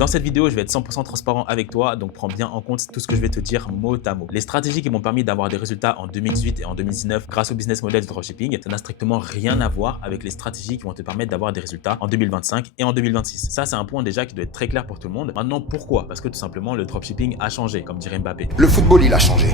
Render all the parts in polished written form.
Dans cette vidéo, je vais être 100% transparent avec toi, donc prends bien en compte tout ce que je vais te dire mot à mot. Les stratégies qui m'ont permis d'avoir des résultats en 2018 et en 2019 grâce au business model du dropshipping, ça n'a strictement rien à voir avec les stratégies qui vont te permettre d'avoir des résultats en 2025 et en 2026. Ça, c'est un point déjà qui doit être très clair pour tout le monde. Maintenant, pourquoi? Parce que tout simplement, le dropshipping a changé, comme dirait Mbappé. Le football, il a changé.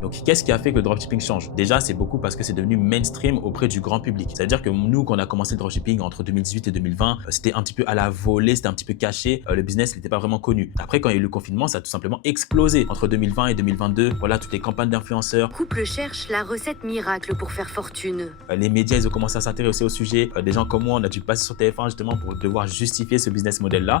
Donc, qu'est-ce qui a fait que le dropshipping change? Déjà, c'est beaucoup parce que c'est devenu mainstream auprès du grand public. C'est-à-dire que nous, quand on a commencé le dropshipping entre 2018 et 2020, c'était un petit peu à la volée, c'était un petit peu caché. Le business n'était pas vraiment connu. Après, quand il y a eu le confinement, ça a tout simplement explosé. Entre 2020 et 2022, voilà, toutes les campagnes d'influenceurs. Couple cherche la recette miracle pour faire fortune. Les médias, ils ont commencé à s'intéresser au sujet. Des gens comme moi, on a dû passer sur TF1 justement pour devoir justifier ce business model-là.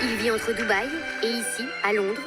Il vit entre Dubaï et ici, à Londres,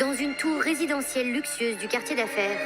dans une tour résidentielle luxueuse du quartier d'affaires.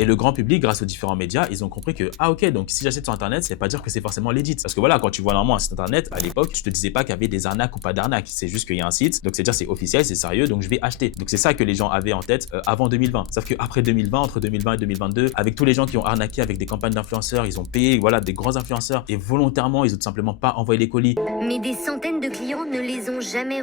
Et le grand public, grâce aux différents médias, ils ont compris que, ah ok, donc si j'achète sur Internet, ça veut pas dire que c'est forcément legit. Parce que voilà, quand tu vois normalement un site Internet, à l'époque, je te disais pas qu'il y avait des arnaques ou pas d'arnaques. C'est juste qu'il y a un site, donc c'est-à-dire c'est officiel, c'est sérieux, donc je vais acheter. Donc c'est ça que les gens avaient en tête avant 2020. Sauf qu'après 2020, entre 2020 et 2022, avec tous les gens qui ont arnaqué avec des campagnes d'influenceurs, ils ont payé, voilà, des grands influenceurs et volontairement, ils ont tout simplement pas envoyé les colis. Mais des centaines de clients ne les ont jamais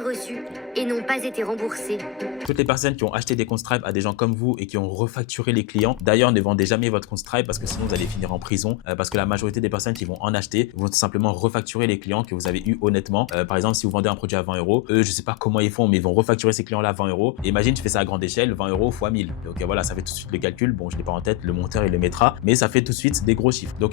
reçus et n'ont pas été remboursés. Toutes les personnes qui ont acheté des comptes Stripe à des gens comme vous et qui ont refacturé les clients, d'ailleurs, ne vendez jamais votre compte Stripe parce que sinon vous allez finir en prison parce que la majorité des personnes qui vont en acheter vont tout simplement refacturer les clients que vous avez eu honnêtement. Par exemple, si vous vendez un produit à 20 euros, eux, je sais pas comment ils font, mais ils vont refacturer ces clients-là à 20 euros. Et imagine, tu fais ça à grande échelle, 20 euros fois 1000. Donc voilà, ça fait tout de suite le calcul. Bon, je l'ai pas en tête, le monteur il le mettra, mais ça fait tout de suite des gros chiffres. Donc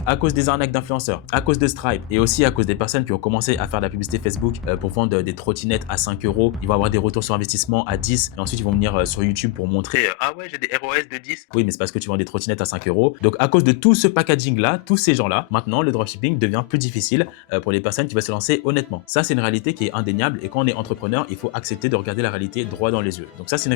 à cause des arnaques d'influenceurs, à cause de Stripe et aussi à cause des personnes qui ont commencé à faire de la publicité Facebook pour vendre des trottinettes à 5 euros, ils vont avoir des retours sur investissement à 10 et ensuite ils vont venir sur YouTube pour montrer ah ouais, j'ai des ROS de 10. Oui, mais c'est parce que tu vends des trottinettes à 5 euros. Donc à cause de tout ce packaging là, tous ces gens là, maintenant le dropshipping devient plus difficile pour les personnes qui veulent se lancer honnêtement. Ça, c'est une réalité qui est indéniable et quand on est entrepreneur, il faut accepter de regarder la réalité droit dans les yeux. Donc ça, c'est une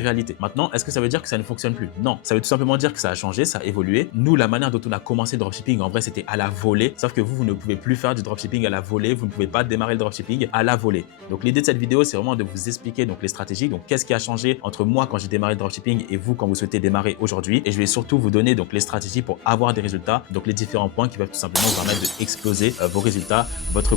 réalité. Maintenant, est-ce que ça veut dire que ça ne fonctionne plus? Non, ça veut tout simplement dire que ça a changé, ça a évolué. Nous, la manière dont on a commencé le dropshipping, en vrai, c'était à la volée. Sauf que vous ne pouvez plus faire du dropshipping à la volée, vous ne pouvez pas démarrer le dropshipping à la volée. Donc l'idée de cette vidéo, c'est vraiment de vous expliquer donc les stratégies. Donc qu'est-ce qui a changé entre moi quand j'ai démarré le dropshipping et vous quand vous souhaitez démarrer aujourd'hui. Et je vais surtout vous donner donc les stratégies pour avoir des résultats. Donc les différents points qui peuvent tout simplement vous permettre d'exploser vos résultats, votre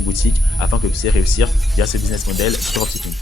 boutique, afin que vous puissiez réussir via ce business model du dropshipping.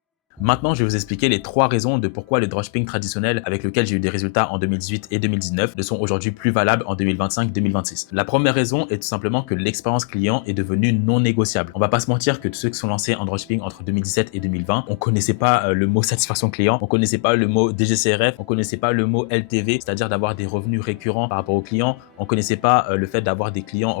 Maintenant, je vais vous expliquer les 3 raisons de pourquoi le dropshipping traditionnel avec lequel j'ai eu des résultats en 2018 et 2019 ne sont aujourd'hui plus valables en 2025-2026. La première raison est tout simplement que l'expérience client est devenue non négociable. On va pas se mentir que tous ceux qui sont lancés en dropshipping entre 2017 et 2020, on connaissait pas le mot satisfaction client, on connaissait pas le mot DGCRF, on connaissait pas le mot LTV, c'est-à-dire d'avoir des revenus récurrents par rapport aux clients, on connaissait pas le fait d'avoir des clients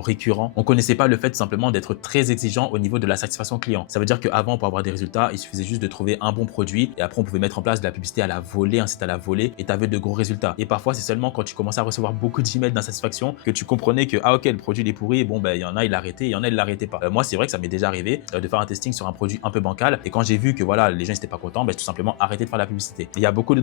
récurrents, on connaissait pas le fait tout simplement d'être très exigeant au niveau de la satisfaction client. Ça veut dire qu'avant, pour avoir des résultats, il suffisait juste de trouver un bon produit et après on pouvait mettre en place de la publicité à la volée, un site à la volée et tu avais de gros résultats. Et parfois c'est seulement quand tu commençais à recevoir beaucoup d'emails d'insatisfaction que tu comprenais que ah ok, le produit il est pourri, bon ben il y en a il l'arrêtait, il y en a il l'arrêtait pas. Moi c'est vrai que ça m'est déjà arrivé de faire un testing sur un produit un peu bancal et quand j'ai vu que voilà les gens n'étaient pas contents, ben j'ai tout simplement arrêté de faire la publicité. Et il y a beaucoup de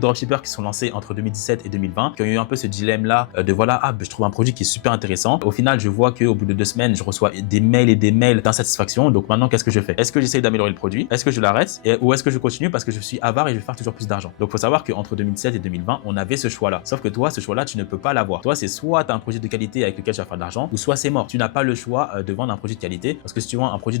dropshippers qui sont lancés entre 2017 et 2020 qui ont eu un peu ce dilemme là de voilà ah ben, je trouve un produit qui est super intéressant. Au final je vois qu'au bout de 2 semaines je reçois des mails et des mails d'insatisfaction. Donc maintenant qu'est-ce que je fais? Est-ce que j'essaye d'améliorer le produit? Est-ce que je l'arrête ou est-ce que je continue parce que je suis avare et je vais faire toujours plus d'argent? Donc, il faut savoir qu'entre 2017 et 2020, on avait ce choix-là. Sauf que toi, ce choix-là, tu ne peux pas l'avoir. Toi, c'est soit tu as un projet de qualité avec lequel tu vas faire de l'argent, ou soit c'est mort. Tu n'as pas le choix de vendre un produit de qualité parce que si tu vends un produit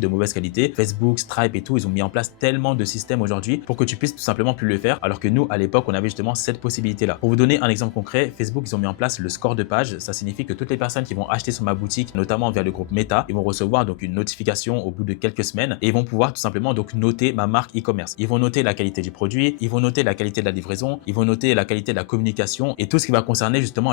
de mauvaise qualité, Facebook, Stripe et tout, ils ont mis en place tellement de systèmes aujourd'hui pour que tu puisses tout simplement plus le faire. Alors que nous, à l'époque, on avait justement cette possibilité-là. Pour vous donner un exemple concret, Facebook, ils ont mis en place le score de page. Ça signifie que toutes les personnes qui vont acheter sur ma boutique, notamment via le groupe Meta, ils vont recevoir donc une notification au bout de quelques semaines et ils vont pouvoir tout simplement donc noter ma marque e-commerce. Ils vont noter la qualité du produit, ils vont noter la qualité de la livraison, ils vont noter la qualité de la communication et tout ce qui va concerner justement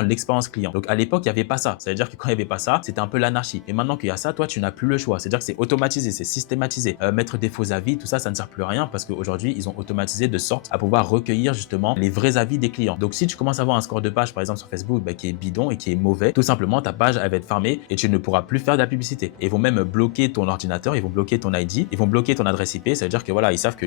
l'expérience client. Donc à l'époque, il n'y avait pas ça. C'est-à-dire que quand il n'y avait pas ça, c'était un peu l'anarchie. Et maintenant qu'il y a ça, toi, tu n'as plus le choix. C'est-à-dire que c'est automatisé, c'est systématisé. Mettre des faux avis, tout ça, ça ne sert plus à rien parce qu'aujourd'hui, ils ont automatisé de sorte à pouvoir recueillir justement les vrais avis des clients. Donc si tu commences à avoir un score de page, par exemple sur Facebook, qui est bidon et qui est mauvais, tout simplement, ta page, elle va être fermée et tu ne pourras plus faire de la publicité. Et ils vont même bloquer ton ordinateur, ils vont bloquer ton ID, ils vont bloquer ton adresse IP. Ça veut dire que voilà, ils savent que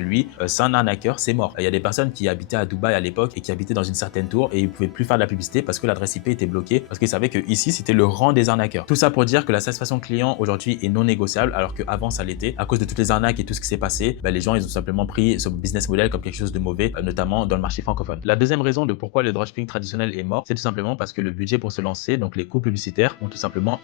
lui, c'est un arnaqueur, c'est mort. Il y a des personnes qui habitaient à Dubaï à l'époque et qui habitaient dans une certaine tour et ils pouvaient plus faire de la publicité parce que l'adresse IP était bloquée parce qu'ils savaient que ici c'était le rang des arnaqueurs. Tout ça pour dire que la satisfaction client aujourd'hui est non négociable alors qu'avant ça l'était. À cause de toutes les arnaques et tout ce qui s'est passé, les gens ils ont simplement pris ce business model comme quelque chose de mauvais, notamment dans le marché francophone. La deuxième raison de pourquoi le dropshipping traditionnel est mort, c'est tout simplement parce que le budget pour se lancer, donc les coûts publicitaires, ont tout simplement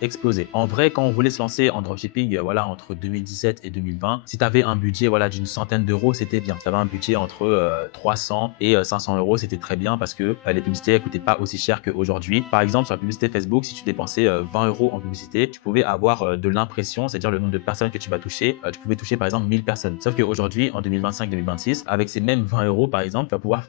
explosé. En vrai, quand on voulait se lancer en dropshipping, voilà, entre 2017 et 2020, si tu avais un budget voilà, d'une centaine d'euros, c'était bien. Si tu avais un budget entre 300 et 500 euros, c'était très bien parce que les publicités ne coûtaient pas aussi cher qu'aujourd'hui. Par exemple, sur la publicité Facebook, si tu dépensais 20 euros en publicité, tu pouvais avoir de l'impression, c'est-à-dire le nombre de personnes que tu vas toucher. Tu pouvais toucher par exemple 1000 personnes. Sauf qu'aujourd'hui, en 2025-2026, avec ces mêmes 20 euros par exemple, tu vas pouvoir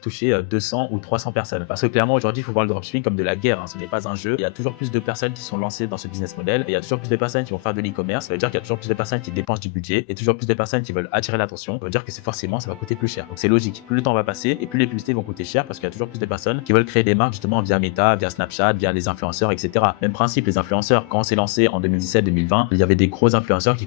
toucher 200 ou 300 personnes. Parce que clairement, aujourd'hui, il faut voir le dropshipping comme de la guerre. Ce n'est pas un jeu. Il y a toujours plus de personnes qui sont lancées dans ce business model. Et il y a toujours plus de personnes qui vont faire de l'e-commerce. Ça veut dire qu'il y a toujours plus de personnes qui dépensent du budget et toujours plus de personnes qui veulent attirer l'attention. Ça veut dire que c'est forcément, ça va coûter plus cher. Donc c'est logique. Plus le temps va passer et plus les publicités vont coûter cher parce qu'il y a toujours plus de personnes qui veulent créer des marques justement via Meta, via Snapchat, via les influenceurs, etc. Même principe, les influenceurs, quand on s'est lancé en 2017-2020, il y avait des gros influenceurs qui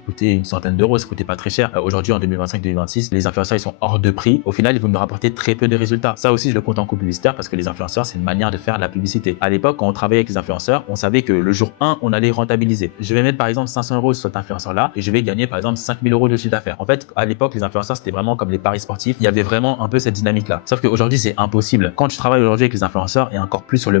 coûtaient une centaine d'euros, ça coûtait pas très cher. Aujourd'hui, en 2025-2026, les influenceurs ils sont hors de prix. Au final, ils vont me rapporter très peu de résultats. Ça aussi, je le compte en coût publicitaire parce que les influenceurs, c'est une manière de faire de la publicité. À l'époque, quand on travaillait avec les influenceurs, on savait que le jour 1, on allait rentabiliser. Je vais mettre par exemple 500 euros sur cet influenceur-là et je vais gagner par exemple 5000 euros de chiffre d'affaires. En fait, à l'époque, les influenceurs, c'était vraiment comme les paris sportifs. Il y avait vraiment un peu cette dynamique-là. Sauf qu'aujourd'hui, c'est impossible. Quand tu travailles aujourd'hui avec les influenceurs et encore plus sur le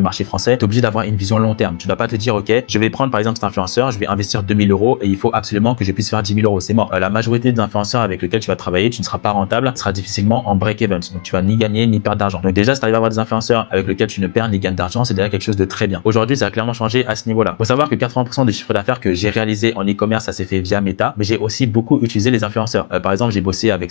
marché français, tu es obligé d'avoir une vision long terme. Tu ne dois pas te dire, OK, je vais prendre par exemple cet influenceur, je vais investir 2000 euros et il faut absolument que je puisse faire 10 000 euros. C'est mort. La majorité des influenceurs avec lesquels tu vas travailler, tu ne seras pas rentable, tu seras difficilement en break-even. Donc, tu vas ni gagner ni perdre d'argent. Donc, déjà, si tu arrives à avoir des influenceurs avec lesquels tu ne perds ni gagnes d'argent, c'est déjà quelque chose de très bien. Aujourd'hui, ça a clairement changé à ce niveau-là. Il faut savoir que 80% des chiffres d'affaires que j'ai réalisés en e-commerce, ça s'est fait via Meta, mais j'ai aussi beaucoup utilisé les influenceurs. Par exemple, j'ai bossé avec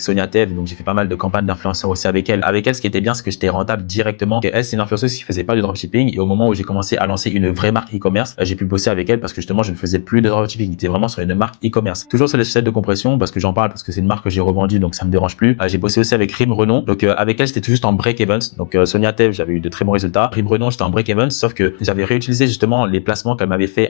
Sonia Tev, donc j'ai fait pas mal de campagnes d'influenceurs aussi avec elle. Avec elle, ce qui était bien, c'est que j'étais rentable directement. Elle, c'est une influenceuse qui faisait pas de dropshipping et au moment où j'ai commencé à lancer une vraie marque e-commerce, j'ai pu bosser avec elle parce que justement, je ne faisais plus de dropshipping. J'étais vraiment sur une marque e-commerce. Toujours sur les chaînes de compression parce que j'en parle parce que c'est une marque que j'ai revendue, donc ça me dérange plus. J'ai bossé aussi avec Rim Renon. Donc avec elle, j'étais tout juste en break-even. Donc Sonia Tev, j'avais eu de très bons résultats. Rim Renon, j'étais en break-even, sauf que j'avais réutilisé justement les placements qu'elle m'avait fait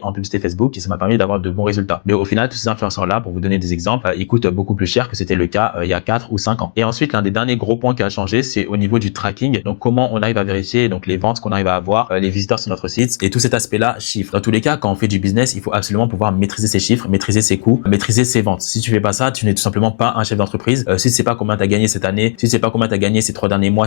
en publicité Facebook et ça m'a permis d'avoir de bons résultats. Mais au final, tous ces influenceurs-là, pour vous donner des exemples, ils coûtent beaucoup plus cher que c'était le cas il y a 4 ou 5 ans. Et ensuite, l'un des derniers gros points qui a changé, c'est au niveau du tracking. Donc comment on arrive à vérifier donc les ventes qu'on arrive à avoir, les visiteurs sur notre site et tout cet aspect-là, chiffres. Dans tous les cas, quand on fait du business, il faut absolument pouvoir maîtriser ses chiffres, maîtriser ses coûts, maîtriser ses ventes. Si tu fais pas ça, tu n'es tout simplement pas un chef d'entreprise. Si tu sais pas combien tu as gagné cette année, si tu sais pas combien tu as gagné ces 3 derniers mois,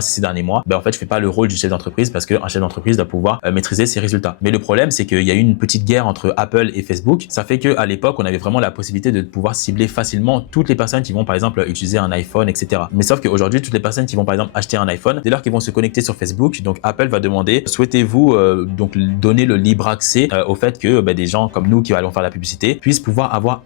ces derniers mois, en fait, tu fais pas le rôle du chef d'entreprise parce qu'un chef d'entreprise doit pouvoir maîtriser ses résultats. Mais le problème, c'est qu'il y a eu une petite guerre entre Apple et Facebook. Ça fait que à l'époque, on avait vraiment la possibilité de pouvoir cibler facilement toutes les personnes qui vont par exemple utiliser un iPhone, etc. Mais sauf qu'aujourd'hui, toutes les personnes qui vont par exemple acheter un iPhone, dès lors qu'ils vont se connecter sur Facebook, donc Apple va demander souhaitez-vous donc donner le libre accès au fait que des gens comme nous qui allons faire la publicité puissent pouvoir avoir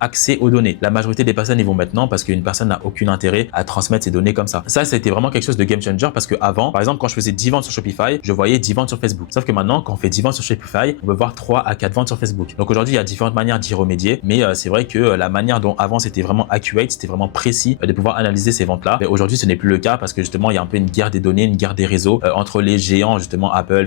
accès aux données. La majorité des personnes y vont maintenant parce qu'une personne n'a aucun intérêt à transmettre ces données comme ça. Ça a été vraiment quelque chose de game changer parce que avant, par exemple, quand je faisais 10 ventes sur Shopify, je voyais 10 ventes sur Facebook. Sauf que maintenant, quand on fait 10 ventes sur Shopify, on peut voir 3 à 4 ventes sur Facebook. Donc aujourd'hui, il y a différentes manières d'y remédier, mais c'est vrai que la manière dont avant c'était vraiment accurate, c'était vraiment précis de pouvoir analyser ces ventes-là. Mais aujourd'hui, ce n'est plus le cas parce que justement, il y a un peu une guerre des données, une guerre des réseaux entre les géants, justement Apple,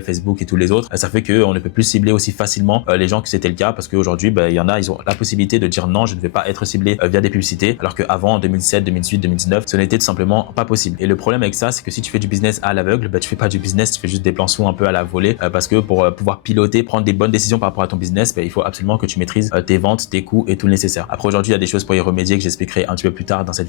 Facebook et tous les autres. Ça fait qu'on ne peut plus cibler aussi facilement les gens que c'était le cas parce qu'aujourd'hui, il y en a, ils ont la possibilité de dire non, je ne vais pas être ciblé via des publicités, alors qu'avant, en 2007, 2008, 2019, ce n'était tout simplement pas possible. Et le problème avec ça, c'est que si tu fais du business à l'aveugle, tu fais pas du business, tu fais juste des plans sous un peu à la volée parce que pour pouvoir piloter, prendre des bonnes décisions par rapport à ton business, il faut absolument que tu maîtrises tes ventes, tes coûts et tout le nécessaire. Après, aujourd'hui, il y a des choses pour y remédier que j'expliquerai un petit peu plus tard dans cette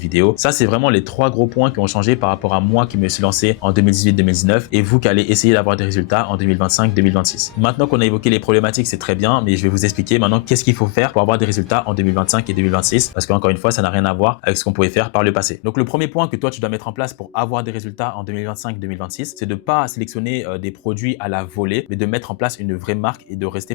vidéo. Ça, c'est vraiment les 3 gros points qui ont changé par rapport à moi qui me suis lancé en 2018-2019 et vous qui allez essayer d'avoir des résultats en 2025-2026. Maintenant qu'on a évoqué les problématiques, c'est très bien, mais je vais vous expliquer maintenant qu'est-ce qu'il faut faire pour avoir des résultats en 2025 et 2026 parce qu'encore une fois, ça n'a rien à voir avec ce qu'on pouvait faire par le passé. Donc, le premier point que toi, tu dois mettre en place pour avoir des résultats en 2025-2026, c'est de pas sélectionner des produits à la volée, mais de mettre en place une vraie marque et de rester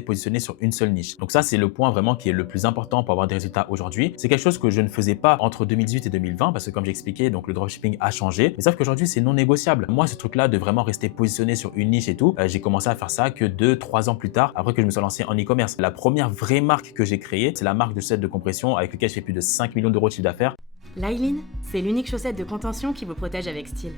positionné sur une seule niche. Donc ça, c'est le point vraiment qui est le plus important pour avoir des résultats aujourd'hui. C'est quelque chose que je ne faisais pas entre 2018 et 2020 parce que comme j'expliquais, donc le dropshipping a changé, mais sauf qu'aujourd'hui, c'est non négociable. Moi, ce truc-là de vraiment rester positionné sur une niche et tout, j'ai commencé à faire ça que 2-3 ans plus tard, après que je me sois lancé en e-commerce. La première vraie marque que j'ai créée, c'est la marque de chaussettes de compression avec laquelle je fais plus de 5 millions d'euros de chiffre d'affaires. Lylin, c'est l'unique chaussette de contention qui vous protège avec style.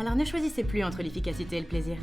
Alors ne choisissez plus entre l'efficacité et le plaisir.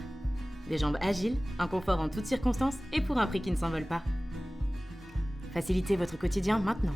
Des jambes agiles, un confort en toutes circonstances et pour un prix qui ne s'envole pas. Facilitez votre quotidien maintenant.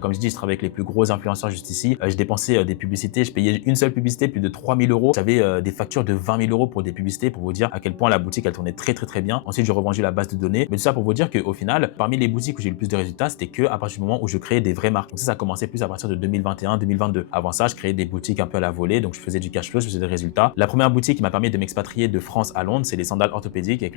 Comme je dis, je travaille avec les plus gros influenceurs juste ici. J'ai dépensé des publicités, je payais une seule publicité plus de 3000 euros. J'avais des factures de 20 000 euros pour des publicités pour vous dire à quel point la boutique elle tournait très bien. Ensuite, j'ai revendu la base de données. Mais tout ça pour vous dire qu'au final, parmi les boutiques où j'ai eu le plus de résultats, c'était que à partir du moment où je créais des vraies marques. Donc ça a commencé plus à partir de 2021-2022. Avant ça, je créais des boutiques un peu à la volée, donc je faisais du cash flow, je faisais des résultats. La première boutique qui m'a permis de m'expatrier de France à Londres, c'est les sandales orthopédiques avec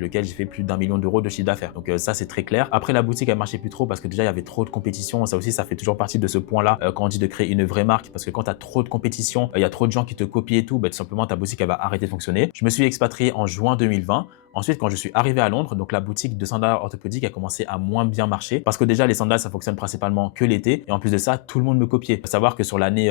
lesquelles j'ai fait plus d'1 million d'euros de chiffre d'affaires. Donc ça, c'est très clair. Après, la boutique, elle marchait plus trop parce que déjà, il y avait trop de compétition. Ça aussi, ça fait toujours partie de ce point-là quand on dit de créer une vraie marque, parce que quand tu as trop de compétition, il y a trop de gens qui te copient et tout, tout simplement, ta boutique, elle va arrêter de fonctionner. Je me suis expatrié en juin 2020. Ensuite, quand je suis arrivé à Londres, donc la boutique de sandales orthopédiques a commencé à moins bien marcher parce que déjà, les sandales, ça fonctionne principalement que l'été. Et en plus de ça, tout le monde me copiait. Il faut savoir que sur l'année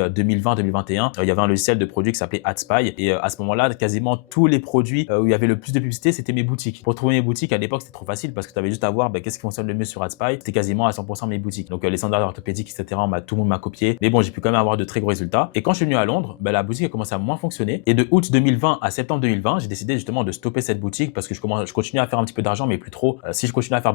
2020-2021, il y avait un logiciel de produit qui s'appelait AdSpy. Et à ce moment-là, quasiment tous les produits où il y avait le plus de publicité, c'était mes boutiques. Pour trouver mes boutiques, à l'époque, c'était trop facile parce que tu avais juste à voir qu'est-ce qui fonctionne le mieux sur AdSpy. C'était quasiment à 100% mes boutiques. Donc les sandales orthopédiques, etc., tout le monde m'a copié. Mais bon, j'ai pu quand même avoir de très gros résultats. Et quand je suis venu à Londres, la boutique a commencé à moins fonctionner. Et de août 2020 à septembre 2020, j'ai décidé justement de stopper cette boutique parce que je continuais à faire un petit peu d'argent, mais plus trop. Si je continuais à faire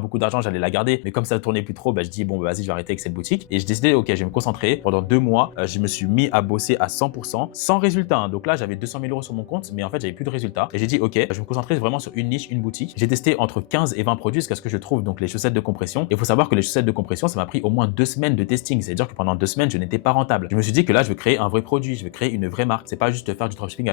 beaucoup d'argent, j'allais la garder. Mais comme ça tournait plus trop, je dis bon, vas-y, je vais arrêter avec cette boutique. Et j'ai décidé, ok, je vais me concentrer. Pendant 2 mois, je me suis mis à bosser à 100% sans résultat. Donc là, j'avais 200 000 euros sur mon compte, mais en fait, j'avais plus de résultats. Et j'ai dit, ok, je vais me concentrer vraiment sur une niche, une boutique. J'ai testé entre 15 et 20 produits jusqu'à ce que je trouve donc les chaussettes de compression. Et il faut savoir que les chaussettes de compression, ça m'a pris au moins 2 semaines de testing. C'est-à-dire que pendant 2 semaines, je n'étais pas rentable. Je me suis dit que là, je veux créer un vrai produit, je veux créer une vraie marque. C'est pas juste faire du dropshipping à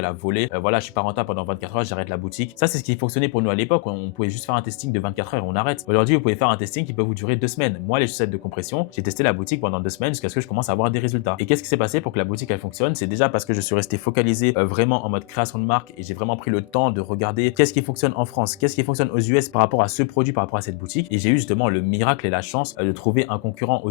la volée. Voilà, je suis pas rentable pendant 24 heures, j'arrête la boutique. Ça, c'est ce qui fonctionnait pour nous à l'époque. On pouvait juste faire un testing de 24 heures et on arrête. Aujourd'hui, vous pouvez faire un testing qui peut vous durer 2 semaines. Moi, les chaussettes de compression, j'ai testé la boutique pendant 2 semaines jusqu'à ce que je commence à avoir des résultats. Et qu'est-ce qui s'est passé pour que la boutique elle fonctionne? C'est déjà parce que je suis resté focalisé vraiment en mode création de marque et j'ai vraiment pris le temps de regarder qu'est-ce qui fonctionne en France, qu'est-ce qui fonctionne aux US par rapport à ce produit, par rapport à cette boutique. Et j'ai eu justement le miracle et la chance de trouver un concurrent aux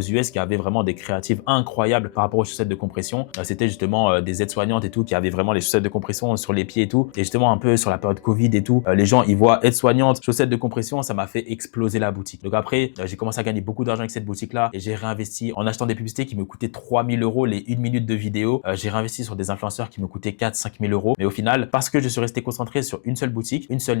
US qui avait vraiment des créatives incroyables par rapport aux chaussettes de compression. C'était justement des aides-soignantes et tout qui avaient vraiment les chaussettes de compression sur les pieds et tout. Et justement un peu sur la période Covid et tout, les gens ils voient aide-soignante, chaussettes de compression, ça m'a fait exploser la boutique. Donc après, j'ai commencé à gagner beaucoup d'argent avec cette boutique-là et j'ai réinvesti en achetant des publicités qui me coûtaient 3000 euros les 1 minute de vidéo. J'ai réinvesti sur des influenceurs qui me coûtaient 4-5 000 euros. Mais au final, parce que je suis resté concentré sur une seule boutique, une seule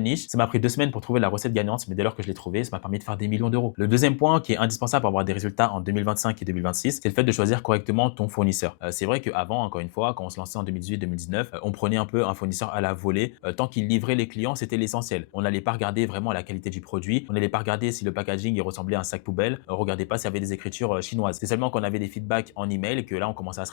niche, ça m'a pris 2 semaines pour trouver la recette gagnante. Mais dès lors que je l'ai trouvée, ça m'a permis de faire des millions d'euros. Le deuxième point qui est indispensable pour avoir des résultats en 2025 et 2026, c'est le fait de choisir correctement ton fournisseur. C'est vrai qu'avant, encore une fois, quand on se lançait en 2018-2019, on prenait un peu un fournisseur à la volée. Tant qu'il livrait les clients, c'était l'essentiel. On n'allait pas regarder vraiment la qualité du produit. On n'allait pas regarder si le packaging il ressemblait à un sac poubelle. Regardez pas s'il y avait des écritures chinoises. C'est seulement qu'on avait des feedbacks en email que là on commençait à se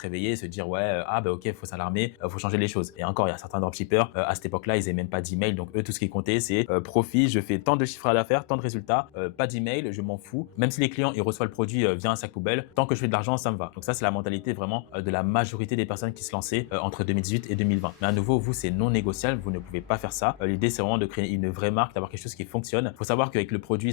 réveiller et se dire ouais ok, faut s'alarmer, faut changer les choses. Et encore, il y a certains dropshippers à cette époque-là, ils n'avaient même pas d'email. Donc eux, tout ce qui comptait, c'est profit, je fais tant de chiffres d'affaires, tant de résultats, pas d'email, je m'en fous. Même si les clients ils reçoivent le produit via un sac poubelle, tant que je fais de l'argent, ça me va. Donc ça, c'est la mentalité vraiment de la majorité des personnes qui se lançaient entre 2018 et 2020. Mais à nouveau, vous, c'est non négociable, vous ne pouvez pas faire ça. L'idée, c'est vraiment de créer une vraie marque, d'avoir quelque chose qui fonctionne. Il faut savoir qu'avec le produit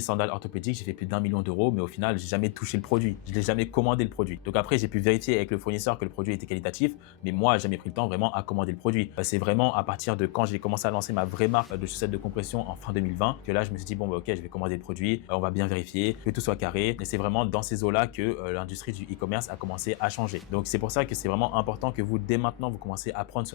sandales orthopédiques, j'ai fait plus d'1 million d'euros, mais au final, j'ai jamais touché le produit. Je n'ai jamais commandé le produit. Donc après, j'ai pu vérifier avec le fournisseur que le produit était qualitatif, mais moi, j'ai jamais pris le temps vraiment à commander le produit. C'est vraiment à partir de quand j'ai commencé à lancer ma vraie marque de chaussettes de compression en fin 2020 que là, je me suis dit bon, ok, je vais commander le produit, on va bien vérifier que tout soit carré. Et c'est vraiment dans ces eaux-là que l'industrie du e-commerce a commencé à changer. Donc c'est pour ça que c'est vraiment important que vous, dès maintenant, vous commencez à prendre ce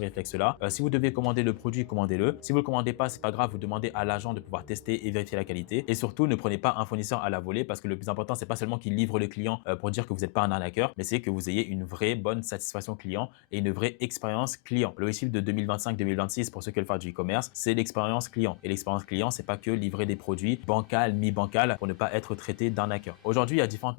réflexe-là. Si vous devez commander le produit, commandez-le. Si vous le commandez pas, c'est pas grave, vous demandez à l'agent de pouvoir tester et vérifier la qualité. Et surtout, ne prenez pas un fournisseur à la volée parce que le plus important, c'est pas seulement qu'il livre le client pour dire que vous n'êtes pas un arnaqueur, mais c'est que vous ayez une vraie bonne satisfaction client et une vraie expérience client. L'objectif de 2025-2026 pour ceux qui veulent faire du e-commerce, c'est l'expérience client. Et l'expérience client, c'est pas que livrer des produits bancal, mi-bancal pour ne pas être traité d'arnaqueur. Aujourd'hui, il y a différentes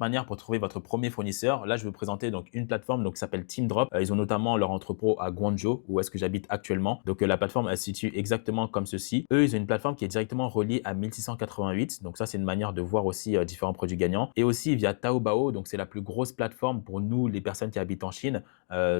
manières pour trouver votre premier fournisseur. Là, je vais vous présenter donc une plateforme qui s'appelle Teamdrop. Ils ont notamment leur entrepôt à Guangzhou, où est-ce que j'habite actuellement. Donc la plateforme, elle se situe exactement comme ceci. Eux, ils ont une plateforme qui est directement reliée à 1688. Donc ça, c'est une manière de voir aussi différents produits gagnants. Et aussi via Taobao, donc c'est la plus grosse plateforme pour nous, les personnes qui habitent en Chine.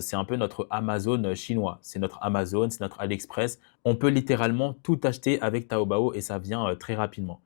C'est un peu notre Amazon chinois. C'est notre Amazon, c'est notre AliExpress. On peut littéralement tout acheter avec Taobao et ça vient très rapidement.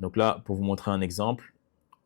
Donc là, pour vous montrer un exemple,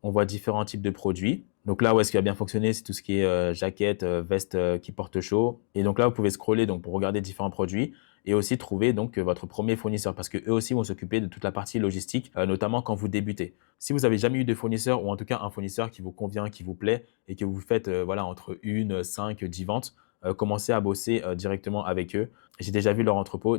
on voit différents types de produits. Donc là, où est-ce qu'il a bien fonctionné, c'est tout ce qui est jaquette, veste qui porte chaud. Et donc là, vous pouvez scroller pour regarder différents produits et aussi trouver donc votre premier fournisseur parce qu'eux aussi vont s'occuper de toute la partie logistique, notamment quand vous débutez. Si vous n'avez jamais eu de fournisseur ou en tout cas un fournisseur qui vous convient, qui vous plaît et que vous faites entre 1, 5, 10 ventes, commencez à bosser directement avec eux. J'ai déjà vu leur entrepôt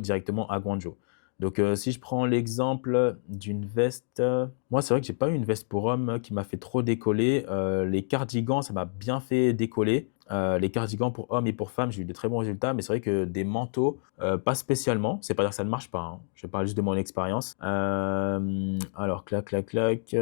directement à Guangzhou. Donc, si je prends l'exemple d'une veste, moi, c'est vrai que j'ai pas eu une veste pour homme qui m'a fait trop décoller. Les cardigans, ça m'a bien fait décoller. Les cardigans pour hommes et pour femmes, j'ai eu de très bons résultats, mais c'est vrai que des manteaux, pas spécialement. C'est pas dire que ça ne marche pas, hein. Je parle juste de mon expérience. Alors, clac, clac, clac.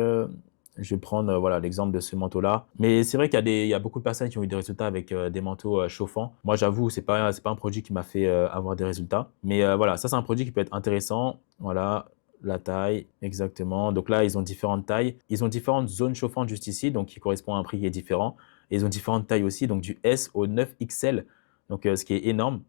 Je vais prendre voilà, l'exemple de ce manteau-là. Mais c'est vrai il y a beaucoup de personnes qui ont eu des résultats avec des manteaux chauffants. Moi, j'avoue, c'est pas un produit qui m'a fait avoir des résultats. Mais voilà, ça, c'est un produit qui peut être intéressant. Voilà, la taille, exactement. Donc là, ils ont différentes tailles. Ils ont différentes zones chauffantes juste ici, donc qui correspond à un prix qui est différent. Et ils ont différentes tailles aussi, donc du S au 9XL, donc ce qui est énorme.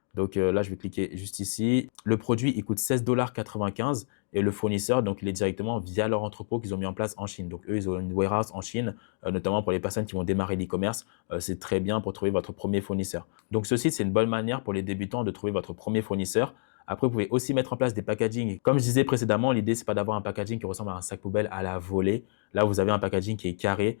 Donc là, je vais cliquer juste ici. Le produit, il coûte 16,95 $ et le fournisseur, donc il est directement via leur entrepôt qu'ils ont mis en place en Chine. Donc eux, ils ont une warehouse en Chine, notamment pour les personnes qui vont démarrer l'e-commerce. C'est très bien pour trouver votre premier fournisseur. Donc ce site, c'est une bonne manière pour les débutants de trouver votre premier fournisseur. Après, vous pouvez aussi mettre en place des packaging. Comme je disais précédemment, l'idée, c'est pas d'avoir un packaging qui ressemble à un sac poubelle à la volée. Là, vous avez un packaging qui est carré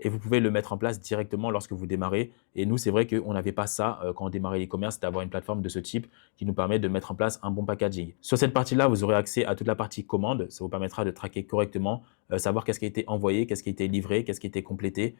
et vous pouvez le mettre en place directement lorsque vous démarrez. Et nous, c'est vrai qu'on n'avait pas ça quand on démarrait l'e-commerce, d'avoir une plateforme de ce type qui nous permet de mettre en place un bon packaging. Sur cette partie-là, vous aurez accès à toute la partie commande. Ça vous permettra de traquer correctement, savoir qu'est-ce qui a été envoyé, qu'est-ce qui a été livré, qu'est-ce qui a été complété.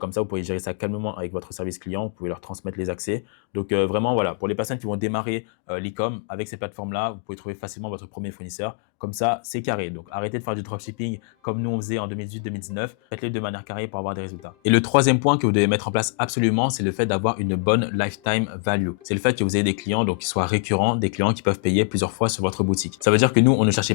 Comme ça, vous pouvez gérer ça calmement avec votre service client. Vous pouvez leur transmettre les accès. Donc, vraiment, voilà, pour les personnes qui vont démarrer l'e-com avec ces plateformes-là, vous pouvez trouver facilement votre premier fournisseur. Comme ça, c'est carré. Donc, arrêtez de faire du dropshipping comme nous on faisait en 2018-2019. Faites-le de manière carrée pour avoir des résultats. Et le troisième point que vous devez mettre en place absolument, c'est le fait d'avoir une bonne lifetime value. C'est le fait que vous ayez des clients donc qui soient récurrents, des clients qui peuvent payer plusieurs fois sur votre boutique. Ça veut dire que nous, on ne cherchait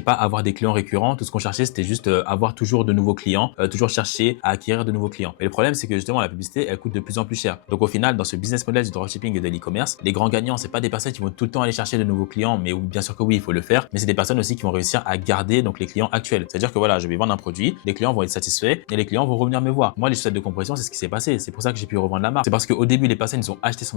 pas à avoir des clients récurrents. Tout ce qu'on cherchait, c'était juste avoir toujours de nouveaux clients, toujours chercher à acquérir de nouveaux clients. Mais le problème, c'est que justement, la publicité, elle coûte de plus en plus cher. Donc, au final, dans ce business model du dropshipping et de l'e-commerce, les grands gagnants, c'est pas des personnes qui vont tout le temps aller chercher de nouveaux clients, mais bien sûr que oui, il faut le faire. Mais c'est des personnes aussi qui vont réussir à garder donc les clients actuels. C'est-à-dire que voilà, je vais vendre un produit, les clients vont être satisfaits et les clients vont revenir me voir. Moi, les chaussettes de compression, c'est ce qui s'est passé. C'est pour ça que j'ai pu revendre la marque. C'est parce qu'au début, les personnes, ils ont acheté sur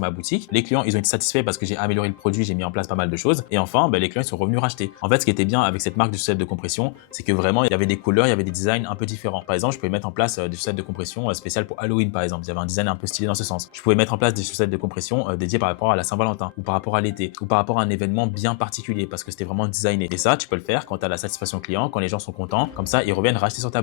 ma boutique. Les clients, ils ont été satisfaits parce que j'ai amélioré le produit, j'ai mis en place pas mal de choses. Et enfin, les clients, ils sont revenus racheter. En fait, ce qui était bien avec cette marque de chaussettes de compression, c'est que vraiment, il y avait des couleurs, il y avait des designs un peu différents. Par exemple, je pouvais mettre en place des chaussettes de compression spéciales pour Halloween, par exemple. Il y avait un design un peu stylé dans ce sens. Je pouvais mettre en place des chaussettes de compression dédiées par rapport à la Saint-Valentin ou par rapport à l'été ou par rapport à un événement bien particulier parce que c'était vraiment designé. Et ça, tu peux le faire quand tu as la satisfaction client, quand les gens sont contents. Comme ça, ils reviennent racheter sur ta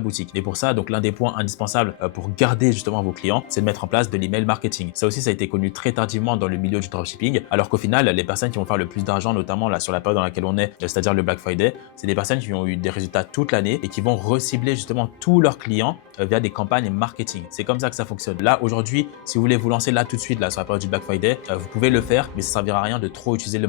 boutique. Et pour ça, donc l'un des points indispensables pour garder justement vos clients, c'est de mettre en place de l'email marketing. Ça aussi, ça a été connu très tardivement dans le milieu du dropshipping, alors qu'au final, les personnes qui vont faire le plus d'argent, notamment là sur la période dans laquelle on est, c'est-à-dire le Black Friday, c'est des personnes qui ont eu des résultats toute l'année et qui vont recibler justement tous leurs clients via des campagnes marketing. C'est comme ça que ça fonctionne. Là, aujourd'hui, si vous voulez vous lancer là tout de suite là sur la période du Black Friday, vous pouvez le faire, mais ça servira à rien de trop utiliser le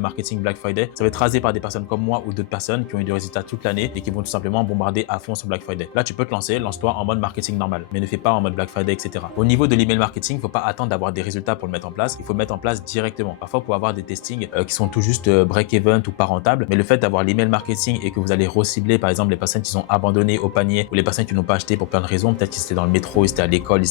marketing Black Friday. Ça va être rasé par des personnes comme moi ou d'autres personnes qui ont eu des résultats toute l'année et qui vont tout simplement bombarder à fond sur Black Friday. Là, tu peux te lancer, lance-toi en mode marketing normal, mais ne fais pas en mode Black Friday, etc. Au niveau de l'email marketing, il ne faut pas attendre d'avoir des résultats pour le mettre en place. Il faut le mettre en place directement. Parfois, pour avoir des testings qui sont tout juste break-even ou pas rentables, mais le fait d'avoir l'email marketing et que vous allez recibler par exemple les personnes qui sont abandonnées au panier ou les personnes qui n'ont pas acheté pour plein de raisons, peut-être qu'ils étaient dans le métro, ils étaient à l'école, ils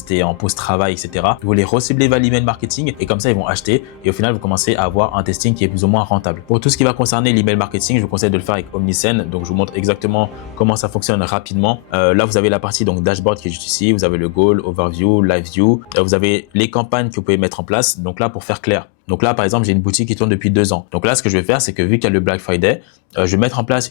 étaient en pause travail, etc. Vous les reciblez via l'email marketing et comme ça, ils vont acheter et au final, vous commencez à avoir un testing qui est plus ou moins rentable. Pour tout ce qui va concerner l'email marketing, je vous conseille de le faire avec Omnisend. Donc, je vous montre exactement comment ça fonctionne rapidement. Là, vous avez la partie donc dashboard qui est juste ici. Vous avez le goal, overview, live view. Vous avez les campagnes que vous pouvez mettre en place. Donc là, pour faire clair. Donc là, par exemple, j'ai une boutique qui tourne depuis 2 ans. Donc là, ce que je vais faire, c'est que vu qu'il y a le Black Friday, je vais mettre en place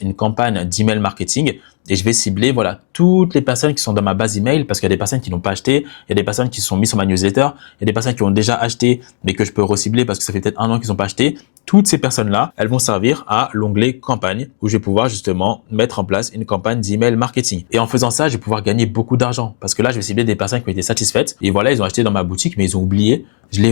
une campagne d'email marketing et je vais cibler voilà toutes les personnes qui sont dans ma base email parce qu'il y a des personnes qui n'ont pas acheté, il y a des personnes qui se sont mises sur ma newsletter, il y a des personnes qui ont déjà acheté mais que je peux recibler parce que ça fait peut-être 1 an qu'ils n'ont pas acheté. Toutes ces personnes-là, elles vont servir à l'onglet campagne où je vais pouvoir justement mettre en place une campagne d'email marketing. Et en faisant ça, je vais pouvoir gagner beaucoup d'argent parce que là, je vais cibler des personnes qui ont été satisfaites et voilà, ils ont acheté dans ma boutique mais ils ont oublié. Je les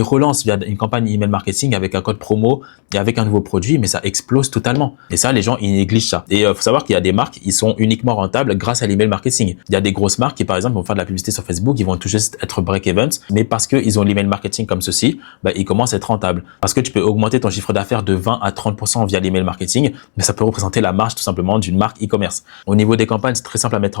relance via une campagne email marketing avec un code promo et avec un nouveau produit, mais ça explose totalement. Et ça, les gens, ils négligent ça. Et faut savoir qu'il y a des marques, ils sont uniquement rentables grâce à l'email marketing. Il y a des grosses marques qui, par exemple, vont faire de la publicité sur Facebook, ils vont tout juste être break-even, mais parce qu'ils ont l'email marketing comme ceci, ils commencent à être rentables. Parce que tu peux augmenter ton chiffre d'affaires de 20 à 30% via l'email marketing, mais ça peut représenter la marge tout simplement d'une marque e-commerce. Au niveau des campagnes, c'est très simple à mettre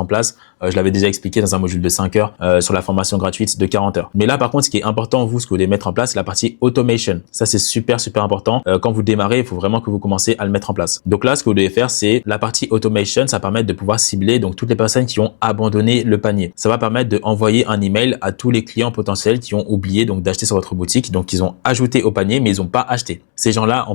en place. Je l'avais déjà expliqué dans un module de 5 heures sur la formation gratuite de 40 heures. Mais là, par contre, ce qui est important, vous, ce que vous devez mettre en place, c'est la partie automation. Ça, c'est super important. Quand vous démarrez, il faut vraiment que vous commencez à le mettre en place. Donc là, ce que vous devez faire, c'est la partie automation. Ça permet de pouvoir pouvoir cibler donc toutes les personnes qui ont abandonné le panier. Ça va permettre d'envoyer un email à tous les clients potentiels qui ont oublié donc d'acheter sur votre boutique, donc ils ont ajouté au panier mais ils n'ont pas acheté. Ces gens-là, on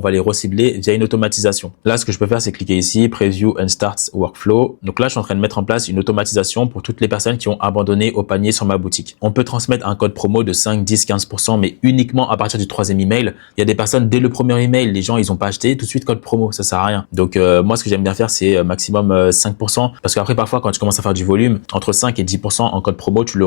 va les recibler via une automatisation. Là, ce que je peux faire, c'est cliquer ici, Preview and Start Workflow. Donc là, je suis en train de mettre en place une automatisation pour toutes les personnes qui ont abandonné au panier sur ma boutique. On peut transmettre un code promo de 5, 10, 15%, mais uniquement à partir du 3e email. Il y a des personnes, dès le premier email, les gens, ils n'ont pas acheté, tout de suite code promo, ça sert à rien. Donc moi, ce que j'aime bien faire, c'est maximum 5%, parce qu'après, parfois, quand tu commences à faire du volume, entre 5 et 10% en code promo, tu le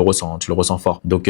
ressens fort. Donc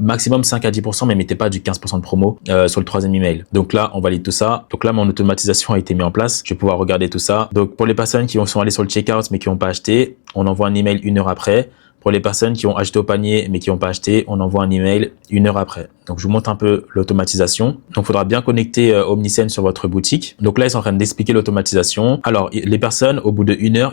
maximum 5 à 10%, mais mettez pas du 15% de promo sur le 3e email. Donc là, on valide tout ça. Donc là, mon automatisation a été mise en place. Je vais pouvoir regarder tout ça. Donc pour les personnes qui sont allées sur le checkout mais qui n'ont pas acheté, on envoie un email 1 heure après. Pour les personnes qui ont acheté au panier mais qui n'ont pas acheté, on envoie un email 1 heure après. Donc, je vous montre un peu l'automatisation. Donc, il faudra bien connecter Omnisense sur votre boutique. Donc là, ils sont en train d'expliquer l'automatisation. Alors, les personnes, au bout de 1 heure,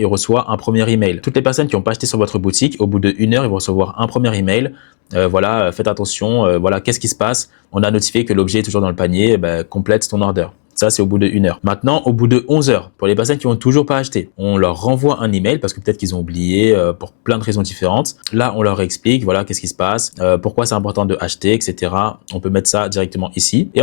ils reçoivent un premier email. Toutes les personnes qui n'ont pas acheté sur votre boutique, au bout de 1 heure, ils vont recevoir un premier email. Voilà, faites attention. Voilà, qu'est-ce qui se passe? On a notifié que l'objet est toujours dans le panier. Complète ton order. Ça, c'est au bout de 1 heure. Maintenant, au bout de 11 heures, pour les personnes qui n'ont toujours pas acheté, on leur renvoie un email parce que peut-être qu'ils ont oublié pour plein de raisons différentes. Là, on leur explique, voilà, qu'est-ce qui se passe, pourquoi c'est important de acheter, etc. On peut mettre ça directement ici. Et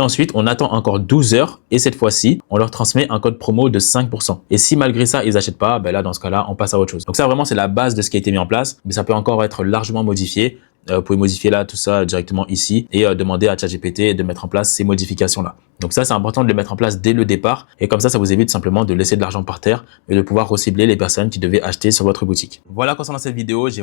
ensuite, on attend encore 12 heures et cette fois-ci, on leur transmet un code promo de 5%. Et si malgré ça, ils n'achètent pas, là, dans ce cas-là, on passe à autre chose. Donc ça, vraiment, c'est la base de ce qui a été mis en place, mais ça peut encore être largement modifié. Vous pouvez modifier là tout ça directement ici et demander à ChatGPT de mettre en place ces modifications-là. Donc ça, c'est important de les mettre en place dès le départ et comme ça vous évite simplement de laisser de l'argent par terre et de pouvoir recibler les personnes qui devaient acheter sur votre boutique. Voilà, concernant cette vidéo, j'ai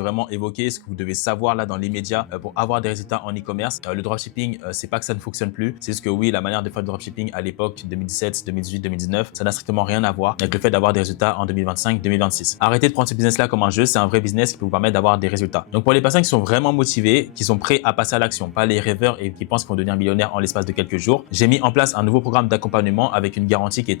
vraiment évoqué ce que vous devez savoir là dans l'immédiat pour avoir des résultats en e-commerce. Le dropshipping, c'est pas que ça ne fonctionne plus, c'est juste que oui, la manière de faire du dropshipping à l'époque 2017, 2018, 2019, ça n'a strictement rien à voir avec le fait d'avoir des résultats en 2025, 2026. Arrêtez de prendre ce business-là comme un jeu, c'est un vrai business qui peut vous permettre d'avoir des résultats. Donc pour les personnes qui sont vraiment motivées, qui sont prêts à passer à l'action, pas les rêveurs et qui pensent qu'ils vont devenir millionnaires en l'espace de quelques jours, j'ai mis en place un nouveau programme d'accompagnement avec une garantie qui est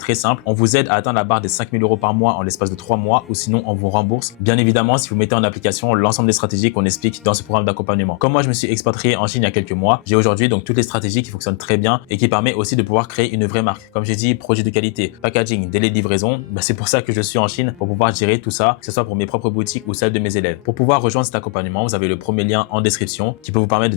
très simple. On vous aide à atteindre la barre des 5 000 € par mois en l'espace de 3 mois ou sinon on vous rembourse. Bien évidemment, si vous mettez en application l'ensemble des stratégies qu'on explique dans ce programme d'accompagnement. Comme moi, je me suis expatrié en Chine il y a quelques mois, j'ai aujourd'hui donc toutes les stratégies qui fonctionnent très bien et qui permet aussi de pouvoir créer une vraie marque. Comme j'ai dit, produit de qualité, packaging, délai de livraison, c'est pour ça que je suis en Chine, pour pouvoir gérer tout ça, que ce soit pour mes propres boutiques ou celles de mes élèves. Pour pouvoir rejoindre cet accompagnement, vous avez le premier lien en description qui peut vous permettre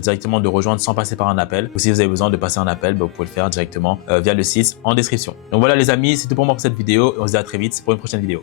directement de rejoindre sans passer par un appel. Ou si vous avez besoin de passer un appel, vous pouvez le faire directement via le site en description. Donc voilà les amis, c'est tout pour moi pour cette vidéo et on se dit à très vite pour une prochaine vidéo.